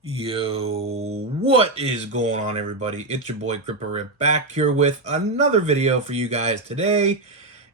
Yo, what is going on, everybody? It's your boy Gripper Rip back here with another video for you guys today.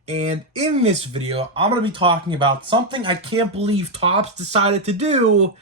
And in this video, I'm going to be talking about something I can't believe Topps decided to do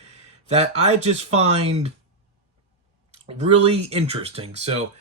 that I just find really interesting. So,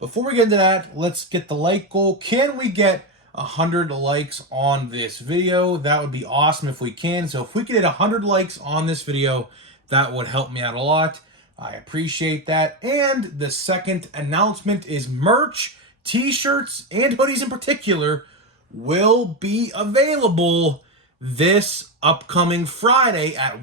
before we get into that, let's get the like goal. Can we get 100 likes on this video? That would be awesome if we can. So if we could hit 100 likes on this video, that would help me out a lot. I appreciate that. And the second announcement is merch, t-shirts, and hoodies in particular will be available this upcoming Friday at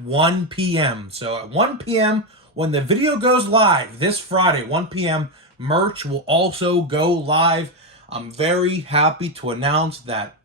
1 p.m. So at 1 p.m., when the video goes live this Friday, 1 p.m., merch will also go live. I'm very happy to announce that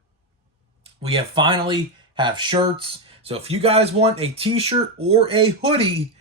we have finally have shirts. So if you guys want a t-shirt or a hoodie,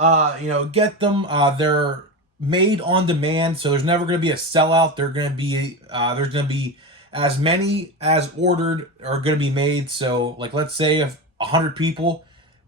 get them. They're made on demand, so there's never going to be a sellout. There's going to be as many as ordered are going to be made. So, like, let's say if 100 people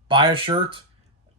buy a shirt,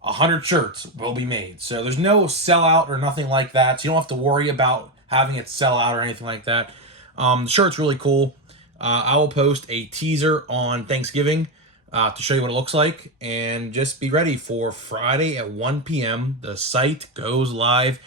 100 shirts will be made. So there's no sellout or nothing like that. So you don't have to worry about having it sell out or anything like that. The shirt's really cool. I will post a teaser on Thanksgiving to show you what it looks like. And just be ready for Friday at 1 p.m. The site goes live.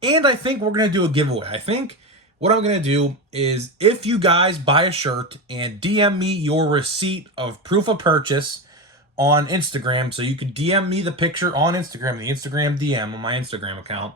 And I think we're going to do a giveaway. I think what I'm going to do is if you guys buy a shirt and DM me your receipt of proof of purchase on Instagram, so you can DM me the picture on Instagram, the Instagram DM on my Instagram account.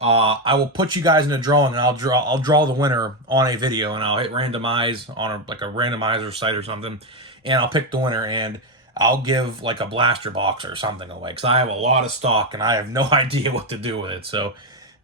I will put you guys in a drawing, and I'll draw the winner on a video, and I'll hit randomize on a randomizer site or something, and I'll pick the winner, and I'll give like a blaster box or something away because I have a lot of stock and I have no idea what to do with it. So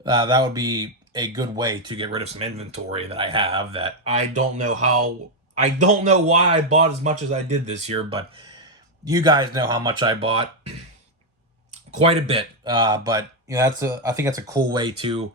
that would be a good way to get rid of some inventory that I have that I don't know why I bought as much as I did this year, but you guys know how much I bought, quite a bit. But I think that's a cool way to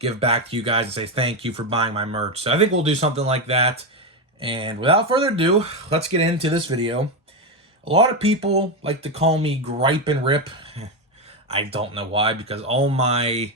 give back to you guys and say thank you for buying my merch. So I think we'll do something like that. And without further ado, let's get into this video. A lot of people like to call me Gripe and Rip. I don't know why, because all my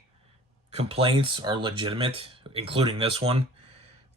complaints are legitimate, including this one.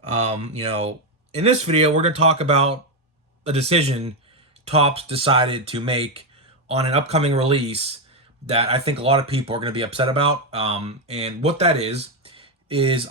In this video, we're going to talk about a decision Topps decided to make on an upcoming release that I think a lot of people are going to be upset about. And what that is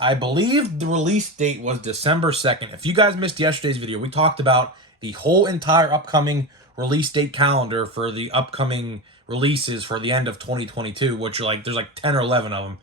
I believe the release date was December 2nd. If you guys missed yesterday's video, we talked about the whole entire upcoming release date calendar for the upcoming releases for the end of 2022, which there's like 10 or 11 of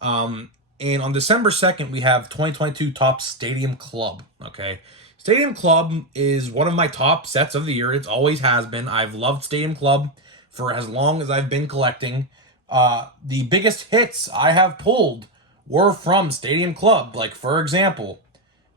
them. And on December 2nd, we have 2022 Topps Stadium Club, okay? Stadium Club is one of my top sets of the year. It always has been. I've loved Stadium Club for as long as I've been collecting. The biggest hits I have pulled were from Stadium Club. Like, for example,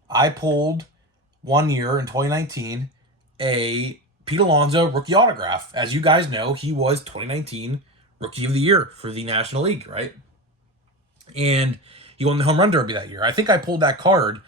I pulled one year in 2019 a Pete Alonso rookie autograph. As you guys know, he was 2019 Rookie of the Year for the National League, right? And he won the Home Run Derby that year. I think I pulled that card,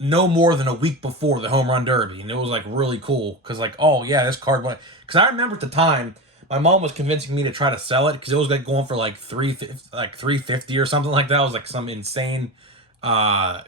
no more than a week before the Home Run Derby. And it was, really cool. Because, oh, yeah, this card went... Because I remember at the time, my mom was convincing me to try to sell it. Because it was, going for, $350 or something like that. It was, some insane,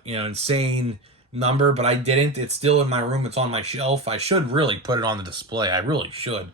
insane number. But I didn't. It's still in my room. It's on my shelf. I should really put it on the display. I really should.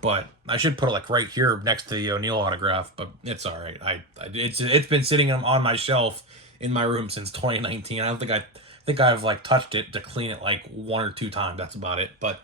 But I should put it right here next to the O'Neill autograph. But it's all right. It's been sitting on my shelf in my room since 2019. I think I've touched it to clean it one or two times. That's about it. But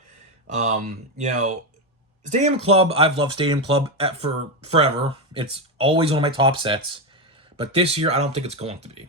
Stadium Club. I've loved Stadium Club for forever. It's always one of my top sets. But this year, I don't think it's going to be,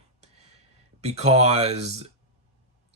because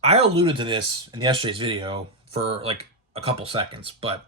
I alluded to this in yesterday's video for a couple seconds, but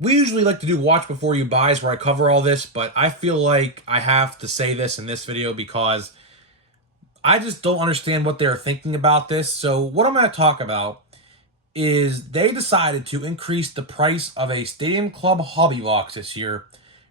we usually like to do watch before you buys where I cover all this, but I feel like I have to say this in this video because I just don't understand what they're thinking about this. So what I'm going to talk about is they decided to increase the price of a Stadium Club hobby box this year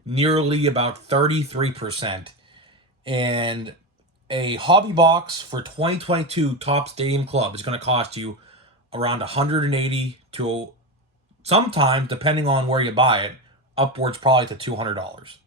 nearly about 33%. And a hobby box for 2022 Topps Stadium Club is going to cost you around $180 to, sometimes, depending on where you buy it, upwards probably to $200.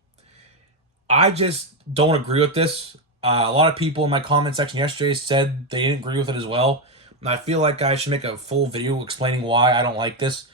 I just don't agree with this. A lot of people in my comment section yesterday said they didn't agree with it as well. And I feel like I should make a full video explaining why I don't like this.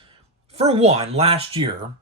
For one, last year,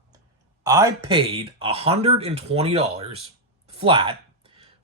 I paid $120 flat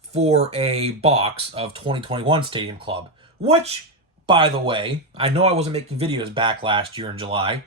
for a box of 2021 Stadium Club, which, by the way, I know I wasn't making videos back last year in July,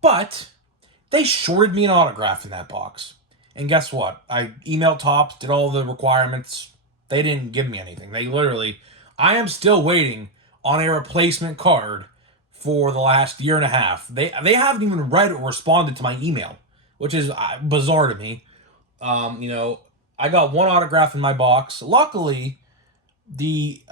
but they shorted me an autograph in that box. And guess what? I emailed Topps, did all the requirements. They didn't give me anything. I am still waiting on a replacement card for the last year and a half. They haven't even read or responded to my email, which is bizarre to me. I got one autograph in my box. Luckily, the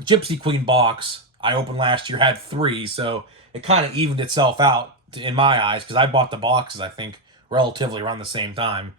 Gypsy Queen box I opened last year had 3, so it kind of evened itself out in my eyes because I bought the boxes, I think, relatively around the same time.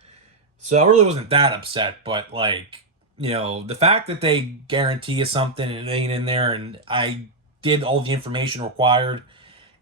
So I really wasn't that upset, but the fact that they guarantee you something and it ain't in there, and I did all the information required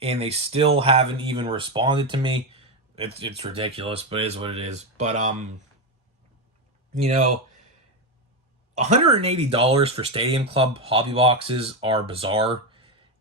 and they still haven't even responded to me, it's ridiculous, but it is what it is. But $180 for Stadium Club hobby boxes are bizarre,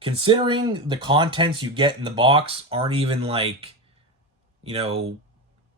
considering the contents you get in the box aren't even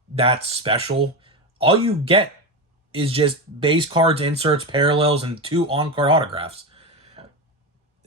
that special. All you get is just base cards, inserts, parallels, and 2 on-card autographs.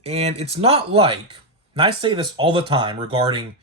And it's not like, and I say this all the time regarding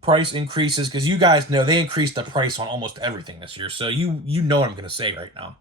price increases, because you guys know they increased the price on almost everything this year, so you know what I'm going to say right now.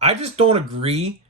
I just don't agree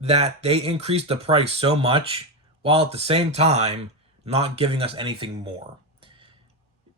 that they increased the price so much while at the same time not giving us anything more.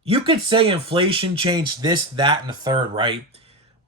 You could say inflation changed this, that, and the third, right?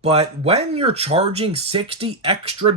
But when you're charging $60 extra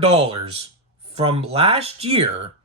from last year,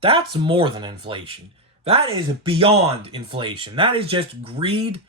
that's more than inflation. That is beyond inflation. That is just greed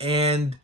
and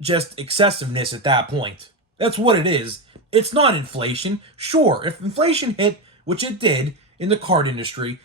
just excessiveness at that point. That's what it is. It's not inflation. Sure, if inflation hit, which it did in the card industry,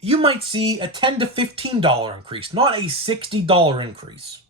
you might see a $10 to $15 increase, not a $60 increase.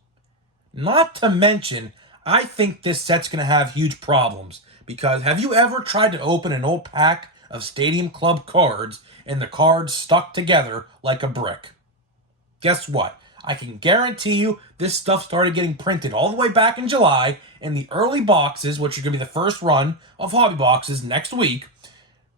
Not to mention, I think this set's going to have huge problems, because have you ever tried to open an old pack of Stadium Club cards and the cards stuck together like a brick? Guess what? I can guarantee you this stuff started getting printed all the way back in July, and the early boxes, which are going to be the first run of hobby boxes next week,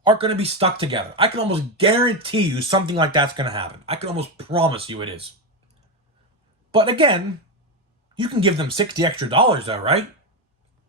are going to be stuck together. I can almost guarantee you something like that's going to happen. I can almost promise you it is. But again, you can give them $60 extra though, right?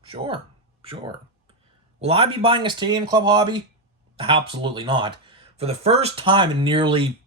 Sure. Will I be buying a Stadium Club hobby? Absolutely not. For the first time in nearly,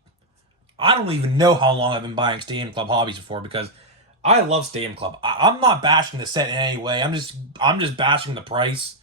I don't even know how long I've been buying Stadium Club hobbies before, because I love Stadium Club. I'm not bashing the set in any way. I'm just bashing the price.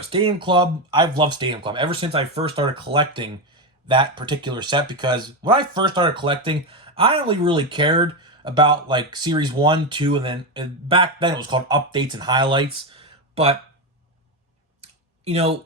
Stadium Club, I've loved Stadium Club ever since I first started collecting that particular set, because when I first started collecting, I only really cared about series 1, 2, and back then it was called updates and highlights. But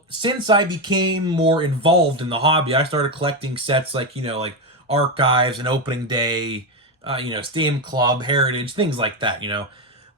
since I became more involved in the hobby, I started collecting sets like Archives and Opening Day, Stadium Club, Heritage, things like that,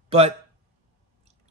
But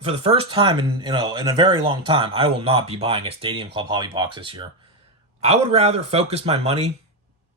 for the first time in a very long time, I will not be buying a Stadium Club hobby box this year. I would rather focus my money,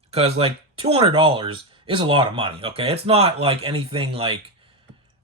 because $200 is a lot of money, okay? It's not anything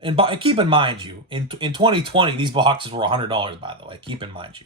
and keep in mind in 2020, these boxes were $100, by the way, keep in mind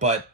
but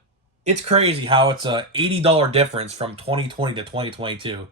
it's crazy how it's a $80 difference from 2020 to 2022.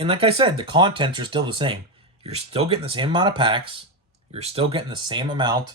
And like I said, the contents are still the same. You're still getting the same amount of packs. You're still getting the same amount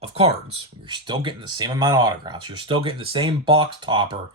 of cards. You're still getting the same amount of autographs. You're still getting the same box topper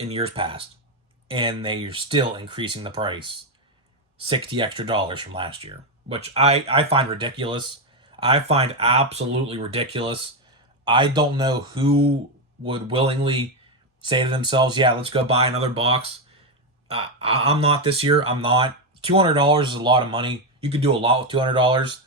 in years past. And they're still increasing the price $60 extra from last year, which I find ridiculous. I find absolutely ridiculous. I don't know who would willingly say to themselves, yeah, let's go buy another box. I'm not this year. I'm not. $200 is a lot of money. You could do a lot with $200.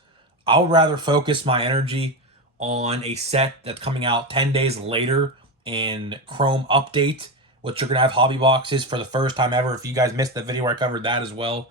I would rather focus my energy on a set that's coming out 10 days later in Chrome Update, which you're going to have hobby boxes for the first time ever. If you guys missed the video where I covered that as well,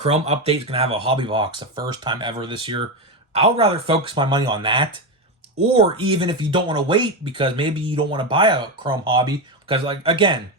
Chrome Update is going to have a hobby box the first time ever this year. I would rather focus my money on that. Or even if you don't want to wait because maybe you don't want to buy a Chrome hobby, because like again,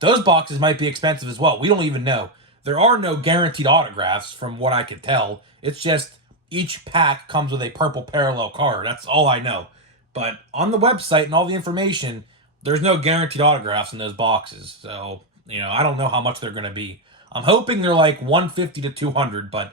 those boxes might be expensive as well. We don't even know. There are no guaranteed autographs from what I could tell. It's just each pack comes with a purple parallel card. That's all I know. But on the website and all the information, there's no guaranteed autographs in those boxes. So, I don't know how much they're going to be. I'm hoping they're like 150 to 200, but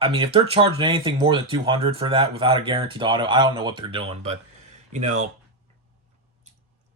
I mean, if they're charging anything more than 200 for that without a guaranteed auto, I don't know what they're doing. But,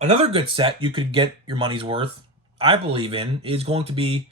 another good set you could get your money's worth, I believe in, is going to be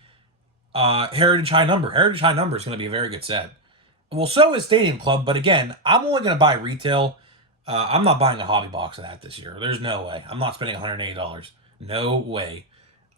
Heritage High Number. Heritage High Number is going to be a very good set. Well, so is Stadium Club, but again, I'm only going to buy retail. I'm not buying a hobby box of that this year. There's no way. I'm not spending $180. No way.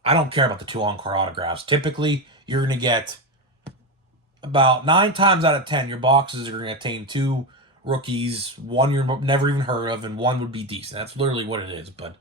I don't care about the 2 on-card autographs. Typically, you're going to get about 9 times out of 10, your boxes are going to contain 2 rookies, 1 you're never even heard of, and 1 would be decent. That's literally what it is. But,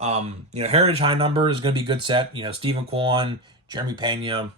Heritage High Number is going to be a good set. Stephen Kwan, Jeremy Pena,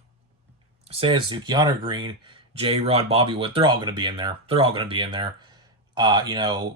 Seiya Suzuki, Hunter Green, J-Rod, Bobby Witt, they're all going to be in there.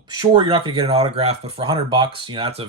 Sure, you're not going to get an autograph, but for $100, that's a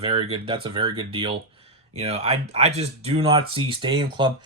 very good deal. I just do not see Stadium Club.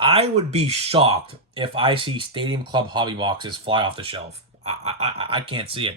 I would be shocked if I see Stadium Club hobby boxes fly off the shelf. I can't see it.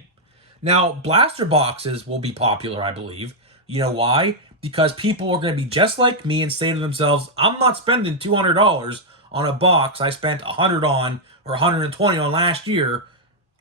Now, blaster boxes will be popular, I believe. You know why? Because people are going to be just like me and say to themselves, I'm not spending $200 on a box I spent $100 on or $120 on last year.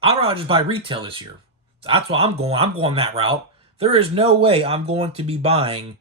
I'd rather just buy retail this year. That's why I'm going. I'm going that route. There is no way I'm going to be buying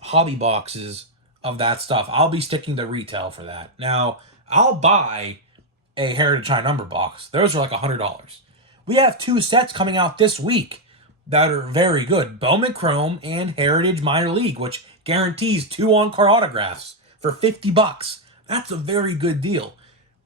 hobby boxes of that stuff. I'll be sticking to retail for that. Now, I'll buy a Heritage High Number box. Those are like $100. We have 2 sets coming out this week that are very good. Bowman Chrome and Heritage Minor League, which guarantees 2 on-card autographs for $50. That's a very good deal.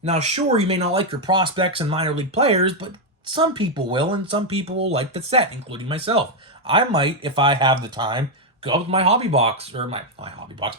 Now, sure, you may not like your prospects and minor league players, but some people will, and some people will like the set, including myself. I might, if I have the time, go up to my hobby box, or my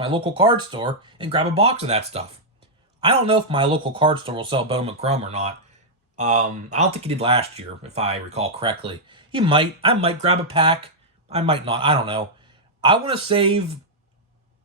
local card store, and grab a box of that stuff. I don't know if my local card store will sell Bowman Chrome or not. I don't think he did last year, if I recall correctly. He might. I might grab a pack. I might not. I don't know. I want to save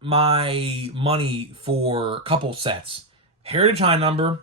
my money for a couple sets. Heritage High Number,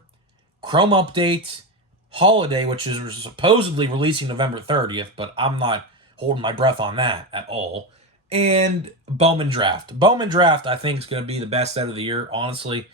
Chrome Update, Holiday, which is supposedly releasing November 30th, but I'm not holding my breath on that at all. And Bowman Draft. Bowman Draft, I think, is going to be the best set of the year, honestly.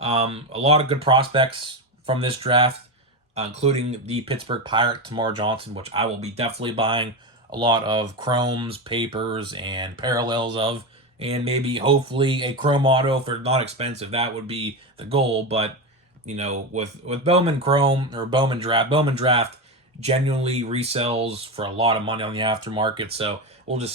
A lot of good prospects from this draft, including the Pittsburgh Pirate, Tamar Johnson, which I will be definitely buying a lot of chromes, papers, and parallels of. And maybe, hopefully, a chrome auto if they're not expensive. That would be the goal. But, with Bowman Chrome or Bowman Draft genuinely resells for a lot of money on the aftermarket. So we'll just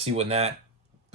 see when that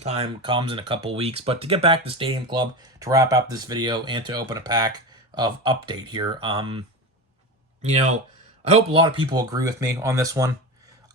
time comes in a couple weeks. But to get back to Stadium Club, to wrap up this video and to open a pack of update here, I hope a lot of people agree with me on this one.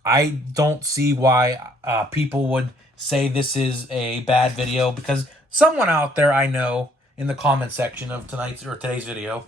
I don't see why people would say this is a bad video, because someone out there I know in the comment section of today's video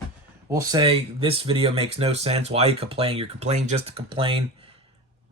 will say this video makes no sense. Why are you complaining? You're complaining just to complain.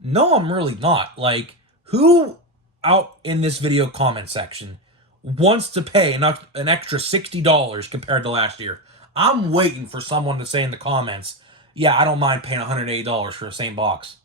No, I'm really not. Like, who out in this video comment section wants to pay an extra $60 compared to last year? I'm waiting for someone to say in the comments, yeah, I don't mind paying $180 for the same box.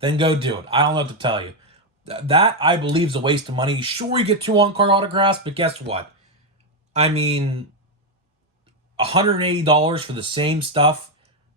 Then go do it. I don't know what to tell you. That, I believe, is a waste of money. Sure, you get 2 on-card autographs, but guess what? I mean, $180 for the same stuff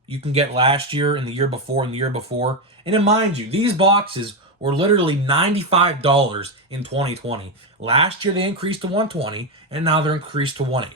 you can get last year and the year before and the year before. And then, mind you, these boxes were literally $95 in 2020. Last year, they increased to $120, and now they're increased to $180.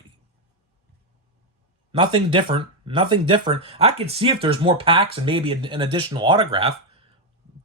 Nothing different. Nothing different. I could see if there's more packs and maybe an additional autograph.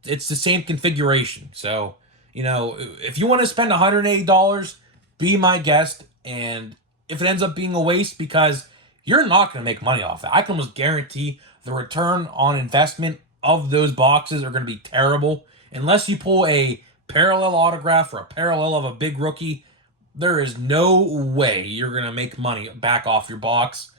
It's the same configuration. So, if you want to spend $180, be my guest. And if it ends up being a waste, because you're not going to make money off it, I can almost guarantee the return on investment of those boxes are going to be terrible. Unless you pull a parallel autograph or a parallel of a big rookie, there is no way you're going to make money back off your box.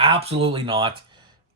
Absolutely not.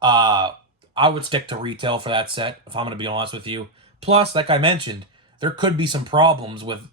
I would stick to retail for that set, if I'm going to be honest with you. Plus, like I mentioned, there could be some problems with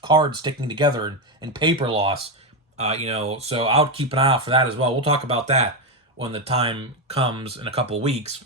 cards sticking together and paper loss. So I would keep an eye out for that as well. We'll talk about that when the time comes in a couple of weeks,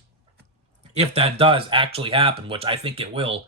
if that does actually happen, which I think it will.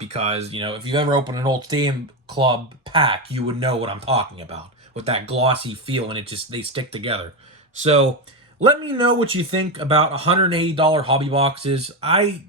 Because, if you ever open an old Stadium Club pack, you would know what I'm talking about with that glossy feel, and they stick together. So let me know what you think about $180 hobby boxes. I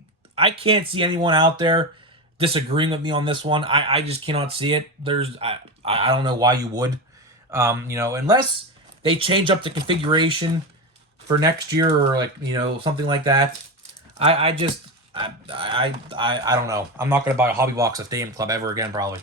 can't see anyone out there disagreeing with me on this one. I just cannot see it. I don't know why you would. Unless they change up the configuration for next year or something like that. I don't know. I'm not gonna buy a hobby box at Stadium Club ever again, probably,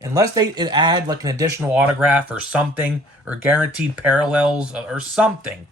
unless they add like an additional autograph or something, or guaranteed parallels or something.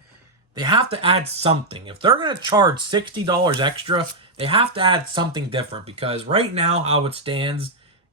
They have to add something. If they're gonna charge $60 extra, they have to add something different, because right now, how it stands,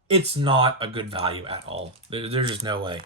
it's not a good value at all. There's just no way.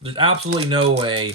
There's absolutely no way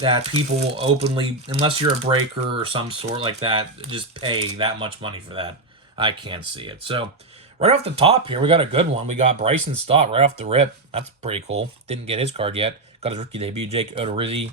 that people will openly, unless you're a breaker or some sort like that, just pay that much money for that. I can't see it. So, right off the top here, we got a good one. We got Bryson Stott right off the rip. That's pretty cool. Didn't get his card yet. Got his rookie debut. Jake Odorizzi,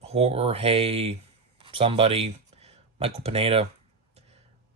Jorge, somebody, Michael Pineda.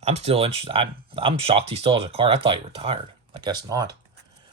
I'm still interested. I'm shocked he still has a card. I thought he retired. I guess not.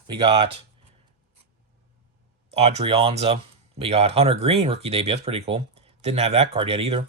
We got Adrianza. We got Hunter Green, rookie debut. That's pretty cool. Didn't have that card yet either.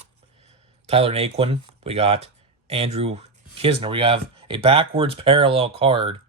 Tyler Naquin. We got Andrew Kisner. We have a backwards parallel card.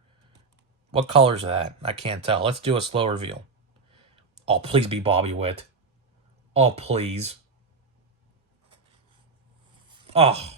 What color is that? I can't tell. Let's do a slow reveal. Oh, please be Bobby Witt. Oh, please. Oh.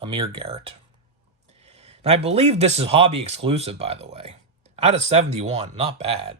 Amir Garrett. And I believe this is hobby exclusive, by the way. Out of 71. Not bad.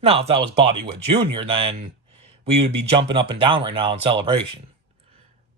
Now, if that was Bobby Witt Jr., then we would be jumping up and down right now in celebration.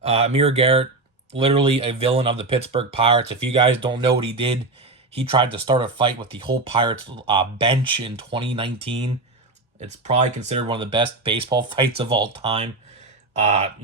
Amir Garrett, literally a villain of the Pittsburgh Pirates. If you guys don't know what he did, he tried to start a fight with the whole Pirates bench in 2019. It's probably considered one of the best baseball fights of all time. I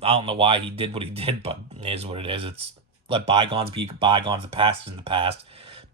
don't know why he did what he did, but it is what it is. It's let bygones be bygones. The past is in the past.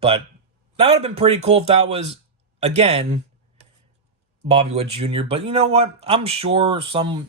But that would have been pretty cool if that was, again, Bobby Witt Jr. But you know what? I'm sure some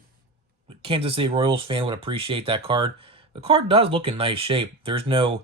Kansas City Royals fan would appreciate that card. The card does look in nice shape. There's no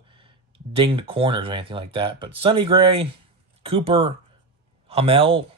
dinged corners or anything like that. But Sonny Gray, Cooper, Hamel,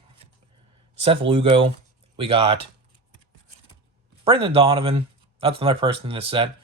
Seth Lugo. We got Brendan Donovan. That's another person in this set.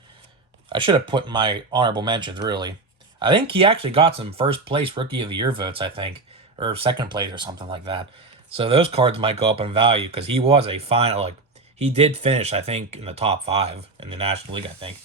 I should have put in my honorable mentions, really. I think he actually got some first place Rookie of the Year votes, I think. Or second place or something like that. So those cards might go up in value, because he was a final, he did finish, I think, in the top 5 in the National League, I think.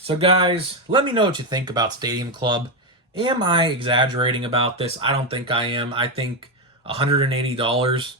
So guys, let me know what you think about Stadium Club. Am I exaggerating about this? I don't think I am. I think $180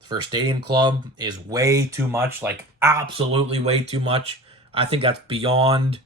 for Stadium Club is way too much, absolutely way too much. I think that's beyond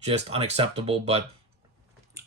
just unacceptable, but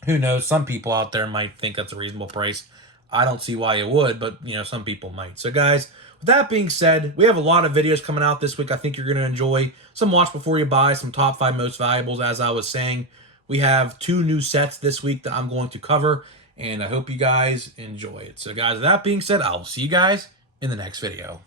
who knows? Some people out there might think that's a reasonable price. I don't see why it would, but, some people might. So, guys, with that being said, we have a lot of videos coming out this week I think you're going to enjoy. Some watch before you buy, some top 5 most valuables, as I was saying. We have 2 new sets this week that I'm going to cover, and I hope you guys enjoy it. So, guys, with that being said, I'll see you guys in the next video.